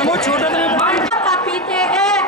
वो छोटा का पीते हैं।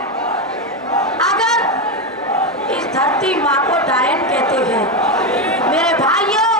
अगर इस धरती माँ को डायन कहते हैं मेरे भाइयों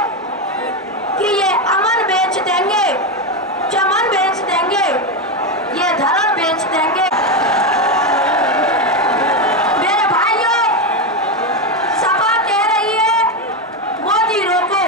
कि ये अमन बेच देंगे, चमन बेच देंगे, ये धर्म बेच देंगे। मेरे भाइयों, सपा कह रही है मोदी रोको,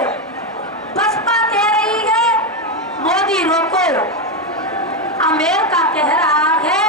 बसपा कह रही है मोदी रोको, अमेरिका कह रहा है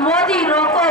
मोदी रोको।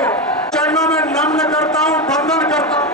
चरणों में नम्र करता हूं, वंदन करता हूं।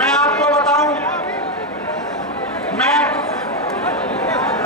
मैं आपको बताऊं, मैं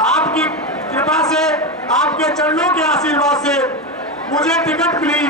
आपकी कृपा से, आपके चरणों के आशीर्वाद से मुझे टिकट मिली।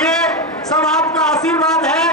ये सब आपका आशीर्वाद है।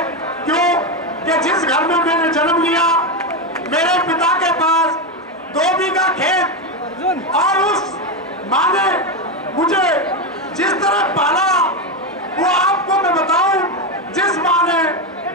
क्यों कि जिस घर में मैंने जन्म लिया, मेरे पिता के पास 2 बीघा खेत और उस माँ ने मुझे जिस तरह पाला, वो आपको मैं बताऊं, जिस माँ ने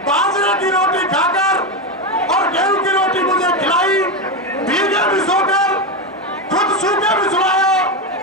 बाजरे की रोटी खाकर और गेहूं की रोटी मुझे खिलाई, भीगे भी सोकर, खुद सूखे भी सुलाया,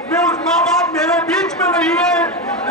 मैं उस माँ बाप मेरे बीच में नहीं है,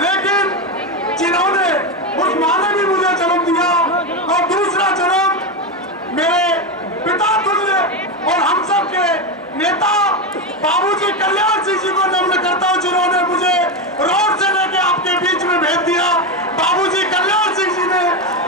लेकिन जिन्होंने, उस माँ ने भी मुझे जन्म दिया और दूसरा जन्म मेरे पिता तुल्य और हम सब के नेता बाबूजी कल्याण सिंह जी को नम्र करता हूं, जिन्होंने मुझे रोड से लेके आपके बीच में भेज दिया। बाबूजी कल्याण सिंह जी ने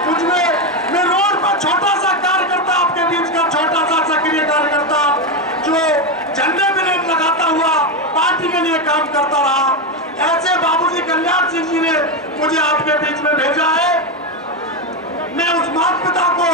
मुझमें, मैं रोड पर छोटा सा कार्यकर्ता, आपके बीच का छोटा सा सक्रिय कार्यकर्ता जो झंडे पे रेत लगाता हुआ पार्टी के लिए काम करता रहा, ऐसे बाबूजी कल्याण सिंह जी ने मुझे आपके बीच में भेजा है। मैं उस माता पिता को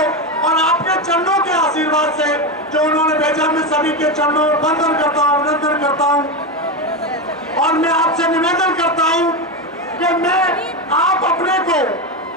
और आपके चरणों के आशीर्वाद से जो उन्होंने भेजा, मैं सभी के चरणों में वंदन करता हूँ, अभिनंदन करता हूँ। और मैं आपसे निवेदन करता हूँ कि मैं, आप अपने को,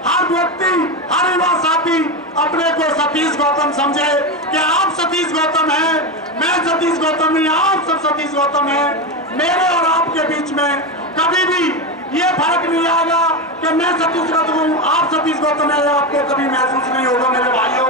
हर व्यक्ति, हर युवा साथी अपने को सतीश गौतम समझे कि आप सतीश गौतम हैं, मैं सतीश गौतम नहीं, आप सब सतीश गौतम हैं। मेरे और आपके बीच में कभी भी ये फर्क नहीं आएगा कि मैं सतीश गौतम हूँ, आप सतीश गौतम है, आपको कभी महसूस नहीं होगा। मेरे भाइयों,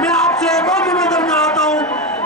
मैं आपसे एक और निवेदन कराता हूँ,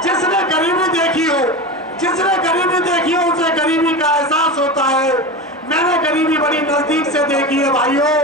जिसने गरीबी देखी हो, जिसने गरीबी देखी हो, उसे गरीबी का एहसास होता है। मैंने गरीबी बड़ी नजदीक से देखी है भाइयों,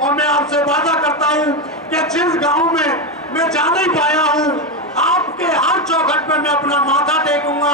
और मैं आपसे वादा करता हूँ कि जिस गाँव में मैं जा नहीं पाया हूँ, आपके हर चौखट पर मैं अपना माथा टेकूंगा,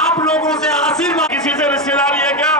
आप लोगों से आशीर्वाद। किसी से रिश्तेदारी है क्या?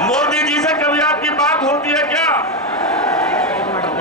मोदी जी से कभी आपकी बात होती है क्या?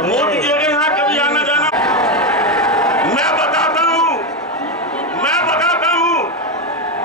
मोदी जी के यहाँ कभी आना जाना? मैं बताता हूँ,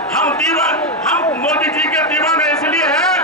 हम मोदी जी के दीवाने इसलिए हैं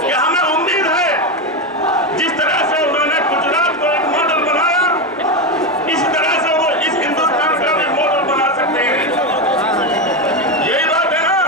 कि हमें उम्मीद है जिस तरह से उन्होंने गुजरात को एक मॉडल बनाया, इस तरह से वो इस हिंदुस्तान का भी मॉडल बना सकते हैं। यही बात है ना।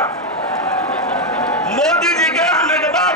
मोदी जी के आने के बाद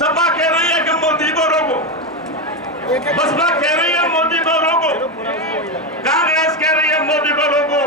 सपा कह रही है कि मोदी को रोको, बसपा कह रही है मोदी को रोको, कांग्रेस कह रही है मोदी को रोको,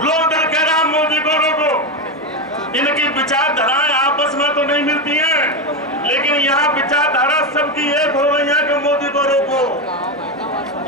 लोकदल कह रहा है मोदी को रोको। इनकी विचारधाराएं आपस में तो नहीं मिलती हैं, लेकिन यहाँ विचारधारा सबकी एक हो गई है कि मोदी को रोको।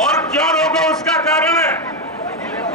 और क्यों रोको, उसका कारण है,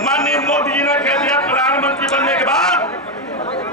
माननीय मोदी जी ने कह दिया प्रधानमंत्री बनने के बाद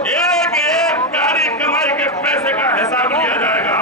एक एक कारी कमाई के पैसे का हिसाब लिया जाएगा,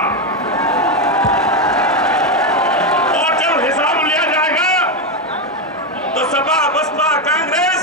और जब हिसाब लिया जाएगा तो सपा, बसपा, कांग्रेस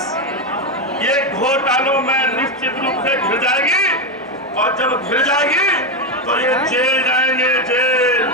ये घोटालों में निश्चित रूप से घिर जाएगी, और जब घिर जाएगी तो ये जेल जाएंगे, जेल।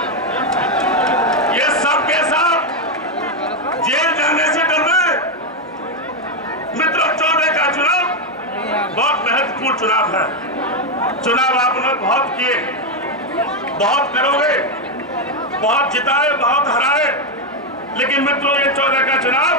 ये सबके सब जेल जाने से डर रहे। मित्रों, 14 का चुनाव बहुत महत्वपूर्ण चुनाव है। चुनाव आपने बहुत किए, बहुत करोगे, बहुत जिताए, बहुत हराए, लेकिन मित्रों ये 14 का चुनाव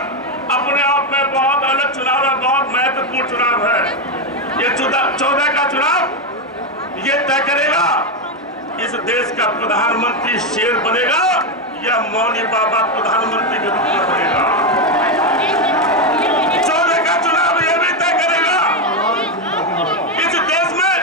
अपने आप में बहुत अलग चुनाव है, बहुत महत्वपूर्ण चुनाव है। ये 14 का चुनाव ये तय करेगा इस देश का प्रधानमंत्री शेर बनेगा या मौनी बाबा प्रधानमंत्री के रूप में बनेगा। 14 का चुनाव ये भी तय करेगा इस देश में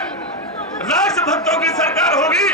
राष्ट्रभक्तों की सरकार होगी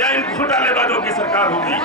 या इन घोटालेबाजों की सरकार होगी।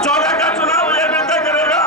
14 का चुनाव ये भी तय करेगा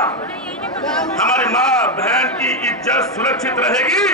हमारी माँ माँ बहन की इज्जत सुरक्षित रहेगी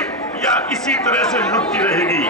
या इसी तरह से लुटती रहेगी?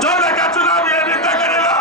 14 का चुनाव यह नेता करेगा।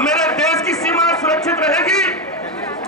मेरे देश की सीमा सुरक्षित रहेगी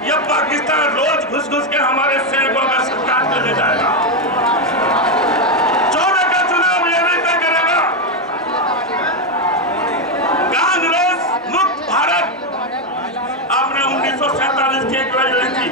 या पाकिस्तान रोज घुस घुस के हमारे सैनिकों का सत्कार कर ले जाएगा? 14 का चुनाव यह नेता करेगा। कांग्रेस मुक्त भारत आपने 1947 की एक लड़ाई लड़ी थी,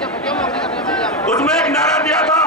उसमें एक नारा दिया था,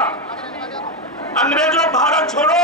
अंग्रेजों भारत छोड़ो,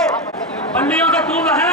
बंदियों से दूर रहे।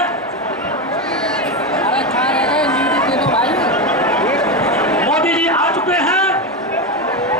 मोदी जी आ चुके हैं,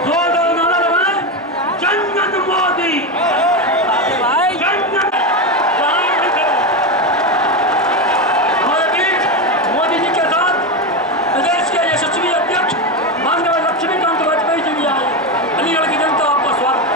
जोरदार नारा लगाएं, जन्नत मोदी, जन्नत। हमारे बीच मोदी जी के साथ प्रदेश के यशस्वी अध्यक्ष माननीय लक्ष्मीकांत वाजपेयी जी भी आए। अलीगढ़ की जनता आपका स्वागत।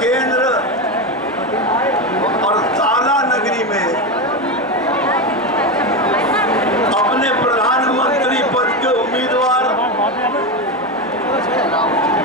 केंद्र और साला नगरी में अपने प्रधानमंत्री पद के उम्मीदवार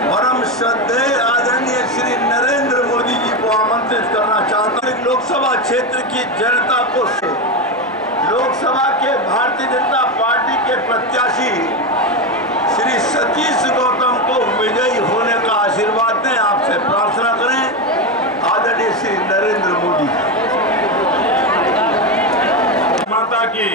परम श्रद्धेय आदरणीय श्री नरेंद्र मोदी जी को आमंत्रित करना चाहता हूं। लोकसभा क्षेत्र की जनता को लोकसभा के भारतीय जनता पार्टी के प्रत्याशी श्री सतीश गौतम को विजयी होने का आशीर्वाद दें, आपसे प्रार्थना करें आदरणीय श्री नरेंद्र मोदी। माता की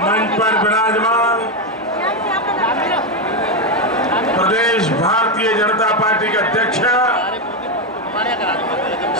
मंच पर विराजमान प्रदेश भारतीय जनता पार्टी के अध्यक्ष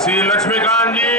श्री लक्ष्मीकांत जी,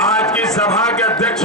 आज की सभा के अध्यक्ष,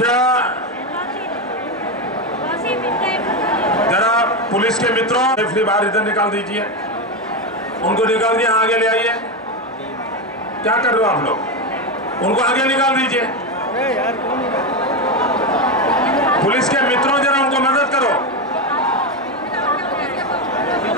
जरा पुलिस के मित्रों रेफरी बाहर इधर निकाल दीजिए, उनको निकाल दिए, आगे ले आइए। क्या कर रहे हो आप लोग? उनको आगे निकाल दीजिए। पुलिस के मित्रों जरा उनको मदद करो।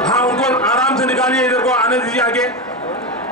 हाँ, उनको आराम से निकालिए, इधर को आने दीजिए, आगे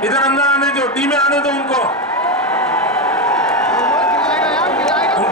इधर अंदर आने दो, टीम में आने दो, उनको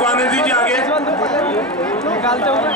आने दीजिए आगे। निकालते हुए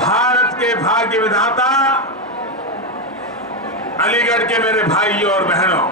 भारत के भाग्य विधाता, अलीगढ़ के मेरे भाइयों और बहनों,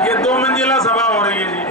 ये 2 मंजिला सभा हो रही है जी।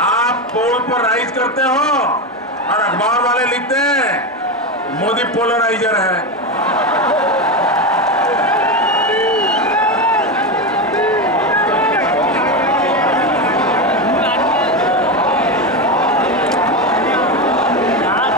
आप पोल पर राइज करते हो और अखबार वाले लिखते हैं मोदी पोलराइजर है।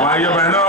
भाइयों बहनों,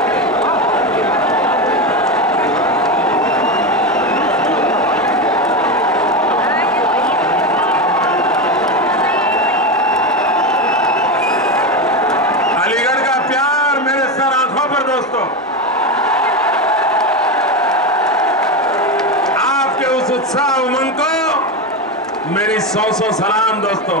उत्साह उमंग को मेरी 100 सलाम दोस्तों।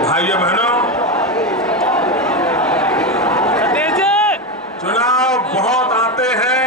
भाइयों बहनों, चुनाव बहुत आते हैं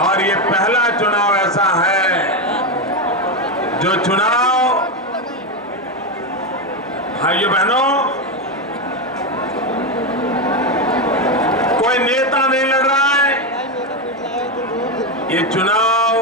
और ये पहला चुनाव ऐसा है जो चुनाव, भाइयों बहनों, कोई नेता नहीं लड़ रहा है। ये चुनाव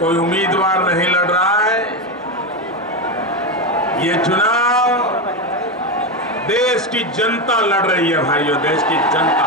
कोई उम्मीदवार नहीं लड़ रहा है। ये चुनाव देश की जनता लड़ रही है भाइयों, देश की जनता।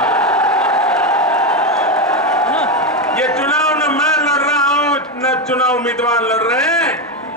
ये चुनाव न मैं लड़ रहा हूं, न चुनाव उम्मीदवार लड़ रहे हैं,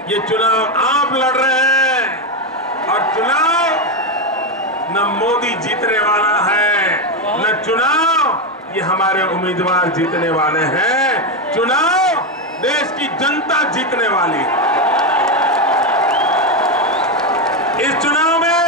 ये चुनाव आप लड़ रहे हैं। और चुनाव न मोदी जीतने वाला है, न चुनाव ये हमारे उम्मीदवार जीतने वाले हैं। चुनाव देश की जनता जीतने वाली है। इस चुनाव में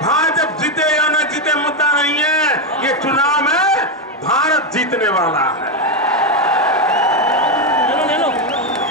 भाजपा जीते या न जीते मुद्दा नहीं है, ये चुनाव में भारत जीतने वाला है।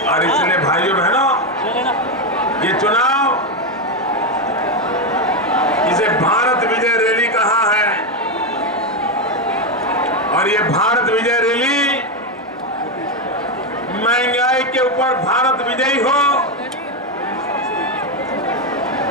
और इसलिए भाइयों बहनों, ये चुनाव, इसे भारत विजय रैली कहा है। और ये भारत विजय रैली महंगाई के ऊपर भारत विजयी हो,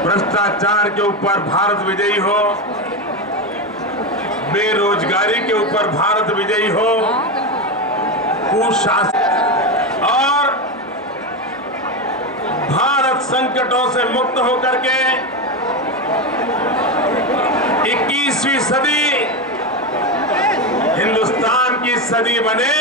भ्रष्टाचार के ऊपर भारत विजयी हो, बेरोजगारी के ऊपर भारत विजयी हो, कुशासन और भारत संकटों से मुक्त होकर के 21वीं सदी हिंदुस्तान की सदी बने,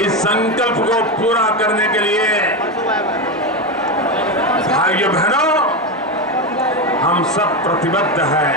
इस संकल्प को पूरा करने के लिए भाइयों बहनों हम सब प्रतिबद्ध हैं।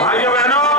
भाइयों बहनों,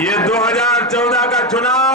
ये 2014 का चुनाव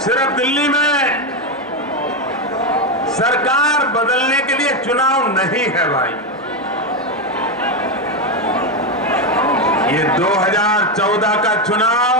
सिर्फ दिल्ली में सरकार बदलने के लिए चुनाव नहीं है भाई। ये 2014 का चुनाव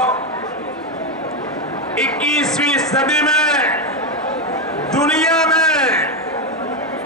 21वीं सदी में दुनिया में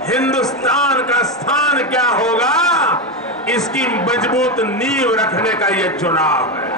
हिंदुस्तान का स्थान क्या होगा, इसकी मजबूत नींव रखने का ये चुनाव है।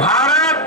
भारत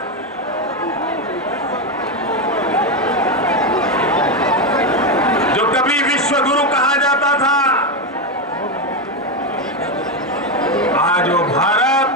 जो कभी विश्व गुरु कहा जाता था, आज वो भारत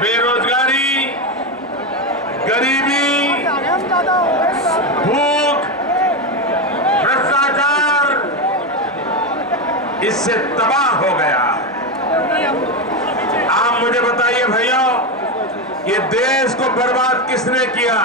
बेरोजगारी, गरीबी, भूख, भ्रष्टाचार, इससे तबाह हो गया। आप मुझे बताइए भैया, ये देश को बर्बाद किसने किया?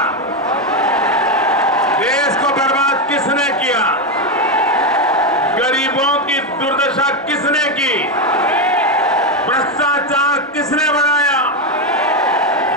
देश को बर्बाद किसने किया? गरीबों की दुर्दशा किसने की? भ्रष्टाचार किसने बनाया?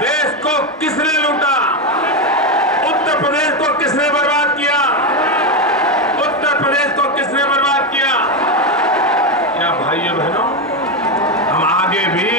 देश को किसने लूटा? उत्तर प्रदेश को किसने बर्बाद किया? उत्तर प्रदेश को किसने बर्बाद किया? या भाइयों बहनों, हम आगे भी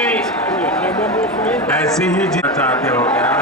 ऐसे ही जीना चाहते हो क्या?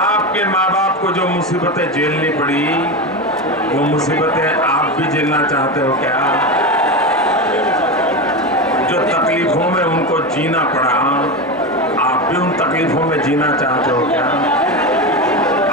आपके माँ बाप को जो मुसीबतें झेलनी पड़ी, वो मुसीबतें आप भी झेलना चाहते हो क्या? जो तकलीफों में उनको जीना पड़ा, आप भी उन तकलीफों में जीना चाहते हो क्या?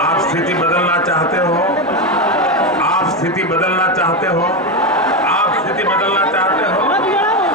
आप स्थिति बदलना चाहते हो? आप स्थिति बदलना चाहते हो? आप स्थिति बदलना चाहते हो?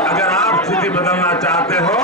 अगर आप स्थिति बदलना चाहते हो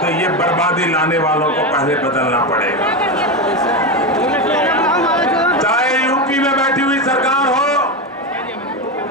तो ये बर्बादी लाने वालों को पहले बदलना पड़ेगा। चाहे यूपी में बैठी हुई सरकार हो,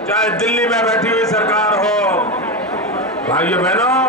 चाहे दिल्ली में बैठी हुई सरकार हो, भाइयों बहनों,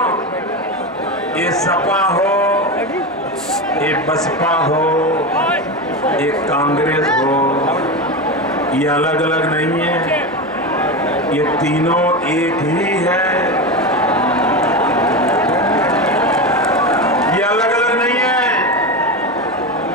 ये सपा हो, ये बसपा हो, ये कांग्रेस हो, ये अलग अलग नहीं है, ये तीनों एक ही है।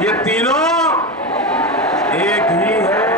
ये तीनों एक ही है।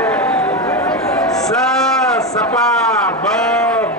सपा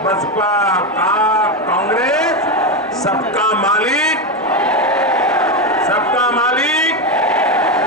बसपा का कांग्रेस सबका मालिक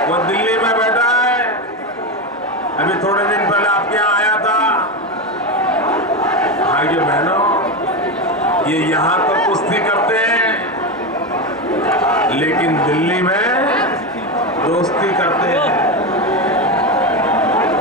वो दिल्ली में बैठा है। अभी थोड़े दिन पहले आपके यहाँ आया था। भाइयों बहनों, ये यहां तो कुश्ती करते हैं लेकिन दिल्ली में दोस्ती करते हैं।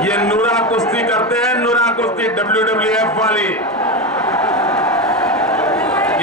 ये नूरा कुश्ती करते हैं, नूरा कुश्ती WWF वाली।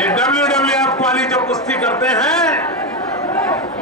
ये WWF वाली जो कुश्ती करते हैं,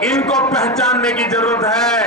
इनको पहचानने की जरूरत है।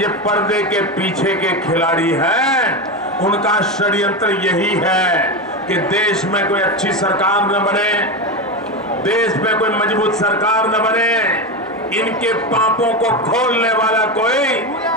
ये पर्दे के पीछे के खिलाड़ी हैं। उनका षड्यंत्र यही है कि देश में कोई अच्छी सरकार न बने, देश में कोई मजबूत सरकार न बने। इनके पापों को खोलने वाला कोई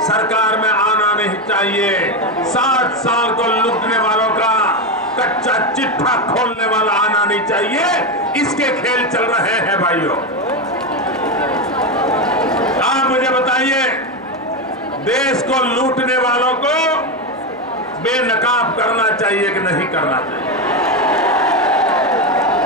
सरकार में आना नहीं चाहिए। 60 साल को लूटने वालों का कच्चा चिट्ठा खोलने वाला आना नहीं चाहिए। इसके खेल चल रहे हैं भाइयों। आप मुझे बताइए, देश को लूटने वालों को बेनकाब करना चाहिए कि नहीं करना चाहिए?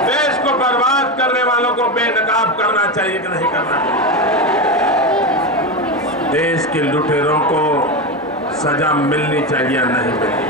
देश को बर्बाद करने वालों को बेनकाब करना चाहिए कि नहीं करना चाहिए? देश के लुटेरों को सजा मिलनी चाहिए या नहीं मिलनी?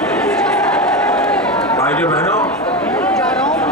भाइयों बहनों,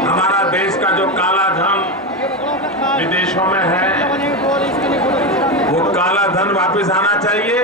हमारा देश का जो काला धन विदेशों में है, वो काला धन वापस आना चाहिए।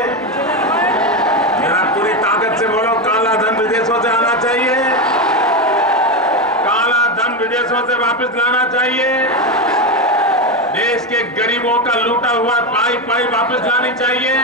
मेरा पूरी ताकत से बोलो, काला धन विदेशों से आना चाहिए। काला धन विदेशों से वापस लाना चाहिए। देश के गरीबों का लूटा हुआ पाई पाई वापस लानी चाहिए।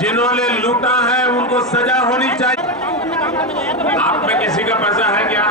जिन्होंने लूटा है उनको सजा होनी चाहिए। आप में किसी का पैसा है क्या?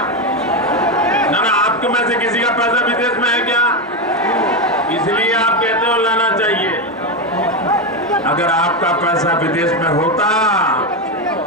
ना, आपके में से किसी का पैसा विदेश में है क्या? इसलिए आप कहते हो लाना चाहिए। अगर आपका पैसा विदेश में होता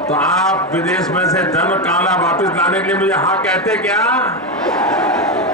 तो आप विदेश में से धन काला वापस लाने के लिए मुझे हाँ कहते क्या?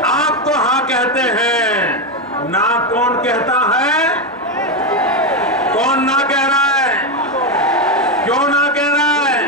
आप तो हाँ कहते हैं, ना कौन कहता है? कौन ना कह रहा है? क्यों ना कह रहा है?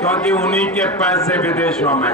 क्योंकि उन्हीं के पैसे विदेशों में,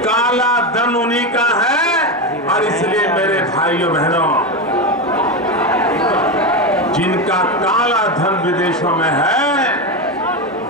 काला धन उन्हीं का है। और इसलिए मेरे भाइयों बहनों, जिनका काला धन विदेशों में है,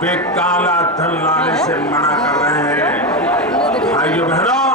वे काला धन लाने से मना कर रहे हैं। भाइयों बहनों,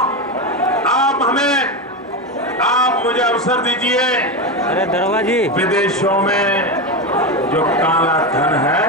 आप मुझे अवसर दीजिए। अरे दरोगा जी, विदेशों में जो काला धन है,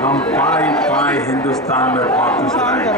हम पाई पाई हिंदुस्तान में वापस लाएंगे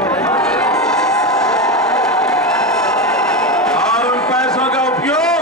और उन पैसों का उपयोग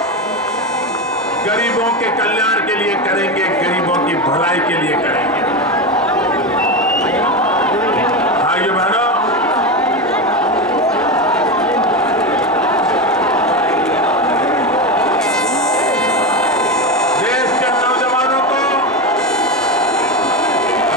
गरीबों के कल्याण के लिए करेंगे, गरीबों की भलाई के लिए करेंगे। भाइयों बहनों, देश के नौजवानों को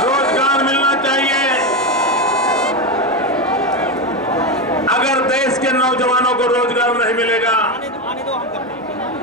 रोजगार मिलना चाहिए। अगर देश के नौजवानों को रोजगार नहीं मिलेगा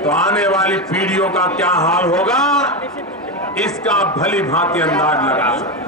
तो आने वाली पीढ़ियों का क्या हाल होगा, इसका भली भांति अंदाज लगा सकते।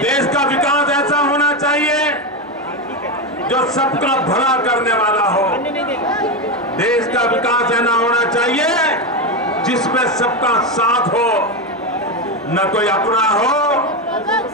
देश का विकास ऐसा होना चाहिए जो सबका भला करने वाला हो। देश का विकास ऐसा होना चाहिए जिसमें सबका साथ हो, न कोई अपना हो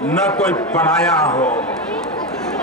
न कोई पराया हो।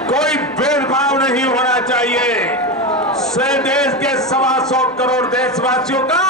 कोई भेदभाव नहीं होना चाहिए। देश के 125 करोड़ देशवासियों का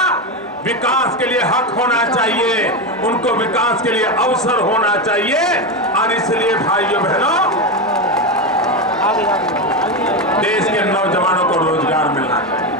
विकास के लिए हक होना चाहिए, उनको विकास के लिए अवसर होना चाहिए। और इसलिए भाइयों बहनों, देश के नौजवानों को रोजगार मिलना चाहिए।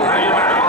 भाइयों बहनों,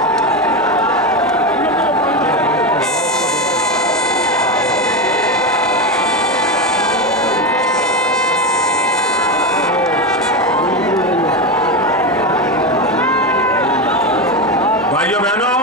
भाइयों बहनों,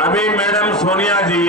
अभी मैडम सोनिया जी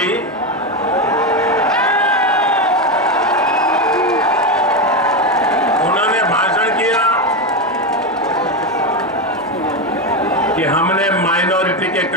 उन्होंने भाषण किया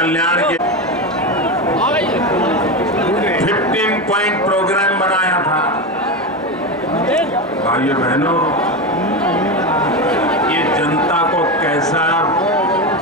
कल्याण के 15 पॉइंट प्रोग्राम बनाया था। भाइयों बहनों, ये जनता को कैसा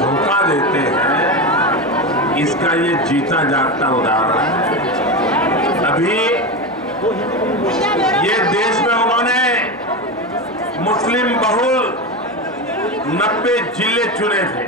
धोखा देते हैं, इसका ये जीता जागता उदाहरण है। अभी ये देश में उन्होंने मुस्लिम बहुल 90 जिले चुने थे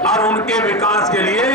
और उनके विकास के लिए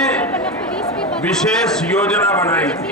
विशेष योजना बनाई थी।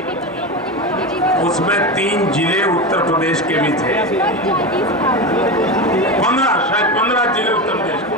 उसमें 3 जिले उत्तर प्रदेश के भी थे, 15 जिले उत्तर प्रदेश के,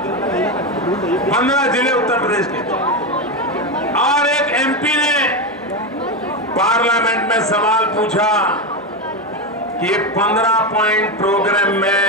15 जिले उत्तर प्रदेश के थे। और एक एमपी ने पार्लियामेंट में सवाल पूछा कि 15 पॉइंट प्रोग्राम में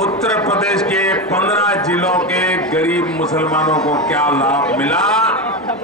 उत्तर प्रदेश के 15 जिलों के गरीब मुसलमानों को क्या लाभ मिला,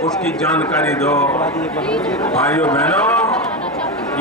उसकी जानकारी दो। भाइयों बहनों,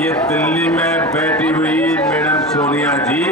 ये दिल्ली में बैठी हुई मैडम सोनिया जी,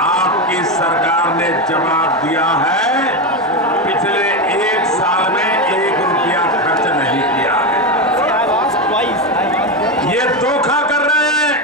आपकी सरकार ने जवाब दिया है, पिछले 1 साल में 1 रुपया खर्च नहीं किया है। ये धोखा कर रहे हैं,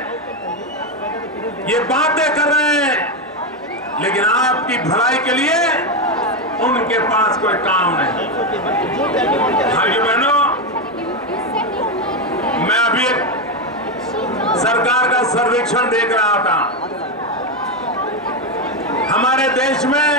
ये बातें कर रहे हैं, लेकिन आपकी भलाई के लिए उनके पास कोई काम नहीं। भाइयों बहनों, मैं अभी एक सरकार का सर्वेक्षण देख रहा था। हमारे देश में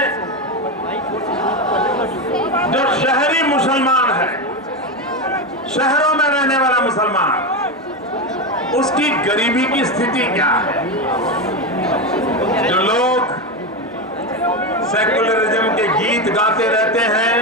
जो शहरी मुसलमान है, शहरों में रहने वाला मुसलमान, उसकी गरीबी की स्थिति क्या है। जो लोग सेकुलरिज्म के गीत गाते रहते हैं,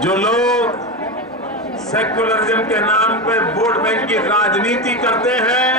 जो लोग सेकुलरिज्म के नाम पे वोट बैंक की राजनीति करते हैं,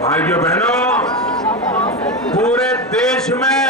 भाइयों बहनों, पूरे देश में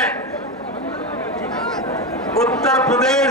उत्तर प्रदेश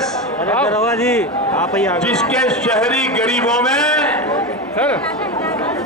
जिसके शहरी गरीबों में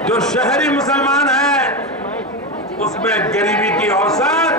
जो शहरी मुसलमान है, उसमें गरीबी की औसत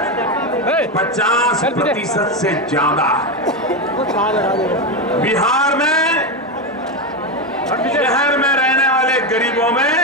50% से ज्यादा है। बिहार में शहर में रहने वाले गरीबों में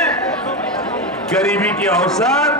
गरीबी की औसत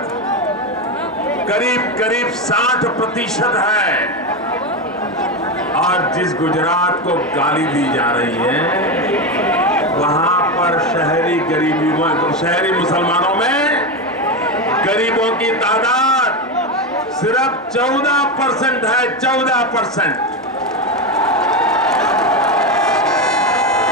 करीब 60% है। और जिस गुजरात को गाली दी जा रही है, वहां पर शहरी शहरी मुसलमानों में गरीबों की तादाद सिर्फ 14% है, 14%।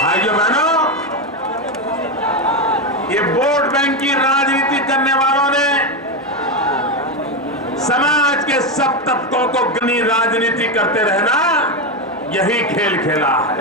भाइयों बहनों, ये वोट बैंक की राजनीति करने वालों ने समाज के सब तबकों को गनी राजनीति करते रहना, यही खेल खेला है।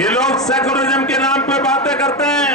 ये लोग सेकुलरिज्म के नाम पे बातें करते हैं।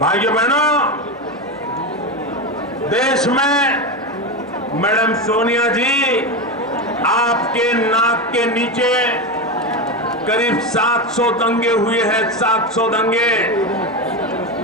भाइयों बहनों, देश में मैडम सोनिया जी, आपके नाक के नीचे करीब 700 दंगे हुए हैं, 700 दंगे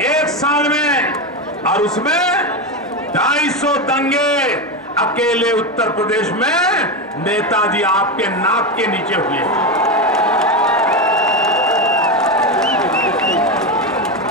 1 साल में, और उसमें 250 दंगे अकेले उत्तर प्रदेश में नेताजी आपके नाक के नीचे हुए।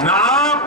ना आप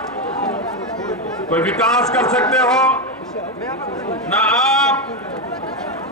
कोई विकास कर सकते हो, ना आप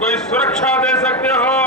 कोई सुरक्षा दे सकते हो।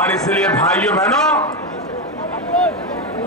और इसलिए भाइयों बहनों,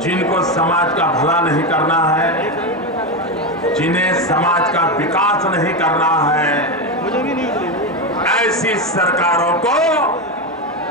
जिनको समाज का भला नहीं करना है, जिन्हें समाज का विकास नहीं करना है, ऐसी सरकारों को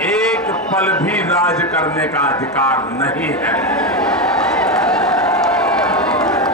एक पल भी राज करने का अधिकार नहीं है।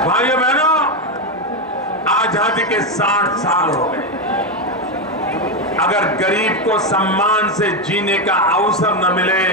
भाइयों बहनों, आजादी के 60 साल हो गए। अगर गरीब को सम्मान से जीने का अवसर न मिले,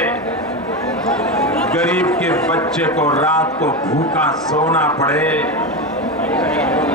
गरीब के बच्चे को रात को भूखा सोना पड़े,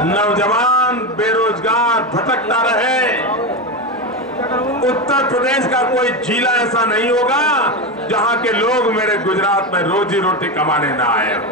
नौजवान बेरोजगार भटकता रहे, उत्तर प्रदेश का कोई जिला ऐसा नहीं होगा जहां के लोग मेरे गुजरात में रोजी रोटी कमाने ना आए हो।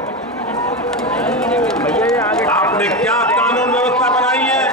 आपने क्या कानून व्यवस्था बनाई है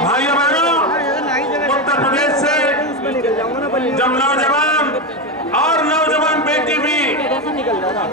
भाइयों बहनों? उत्तर प्रदेश से जब नौजवान और नौजवान बेटी भी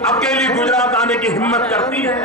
अकेली गुजरात आने की हिम्मत करती है,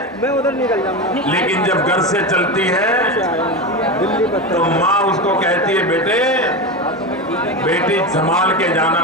लेकिन जब घर से चलती है तो माँ उसको कहती है, बेटी संभाल के जाना,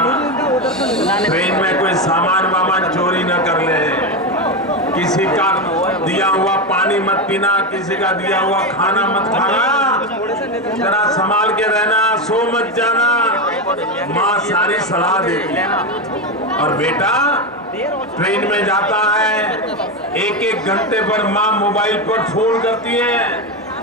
ट्रेन में कोई सामान वामान चोरी न कर ले, किसी का दिया हुआ पानी मत पीना, किसी का दिया हुआ खाना मत खाना, जरा संभाल के रहना, सो मत जाना। माँ सारी सलाह देती है। और बेटा ट्रेन में जाता है, एक घंटे पर माँ मोबाइल पर फोन करती है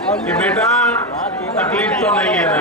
कि बेटा तकलीफ तो नहीं है ना,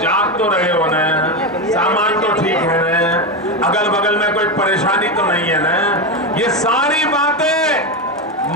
जाग तो रहे हो ना, सामान तो ठीक है ना, अगल बगल में कोई परेशानी तो नहीं है ना। ये सारी बातें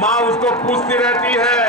माँ उसको पूछती रहती है।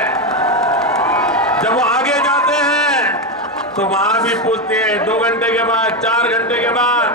जब वो आगे जाते हैं तो वहां भी पूछती है, 2 घंटे के बाद, 4 घंटे के बाद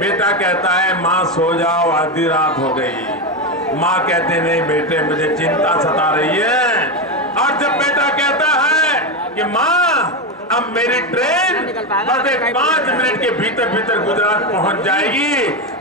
बेटा कहता है माँ सो जाओ, आधी रात हो गई। माँ कहते नहीं बेटे मुझे चिंता सता रही है। और जब बेटा कहता है कि माँ अब मेरी ट्रेन बस 5 मिनट के भीतर गुजरात पहुंच जाएगी,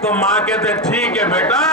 तो माँ कहते ठीक है बेटा,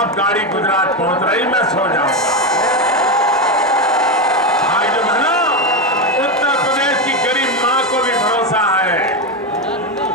अब गाड़ी गुजरात पहुंच रही, मैं सो जाऊंगा। भाई जो है ना, उत्तर प्रदेश की गरीब माँ को भी भरोसा है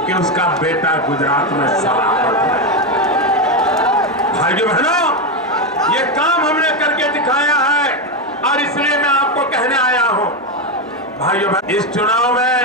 कि उसका बेटा गुजरात में सलामत है। भाई जो है ना, ये काम हमने करके दिखाया है और इसलिए मैं आपको कहने आया हूं, भाइयों इस चुनाव में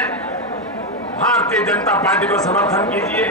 भारतीय जनता पार्टी को समर्थन कीजिए।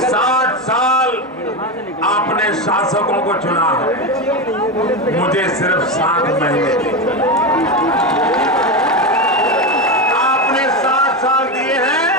60 साल आपने शासकों को चुना है, मुझे सिर्फ 7 महीने दीजिए। आपने 60 साल दिए हैं,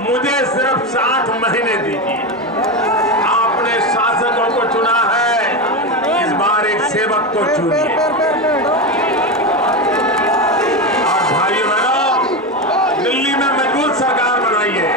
मुझे सिर्फ 60 महीने दीजिए। आपने शासकों को चुना है, इस बार एक सेवक को चुनिए। और भाइयों बहनों, दिल्ली में मजबूत सरकार बनाइए,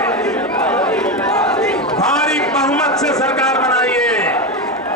भारी बहुमत से सरकार बनाइए,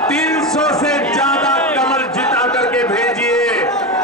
300 से ज्यादा कमल जिता करके भेजिए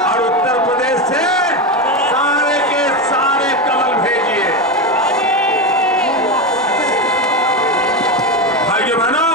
और उत्तर प्रदेश से सारे के सारे कमल भेजिए। भाइयों बहनों,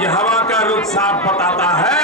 ये हवा का रुख साफ बताता है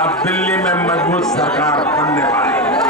अब दिल्ली में मजबूत सरकार बनने वाली है।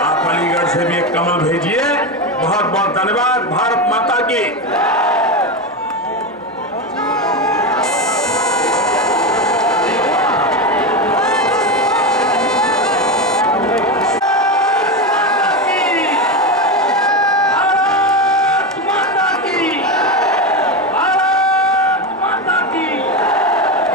आप अलीगढ़ से भी एक कमल भेजिए। बहुत बहुत धन्यवाद। भारत माता की।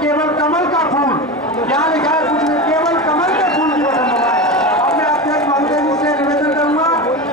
केवल कमल का फूल, क्या लिखा है कुछ नहीं, केवल कमल के फूल की बटन दबाएं। और मैं अध्यक्ष महोदय जी से निवेदन करूंगा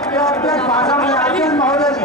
कि अध्यक्ष भाषण में अध्यक्ष महोदय जी।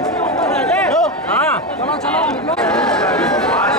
आज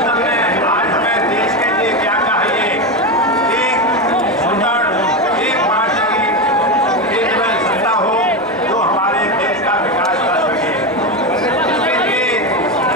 हमें देश के लिए क्या चाहिए, एक सुंदर, एक मार्शल, एक सत्ता हो जो हमारे देश का विकास कर सके। इसके लिए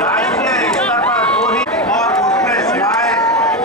राष्ट्रीय स्तर पर कोई और उसमें सिवाय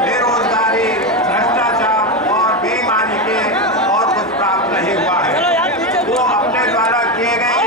बेरोजगारी, भ्रष्टाचार और बेईमानी के और कुछ प्राप्त नहीं हुआ है। वो अपने द्वारा किए गए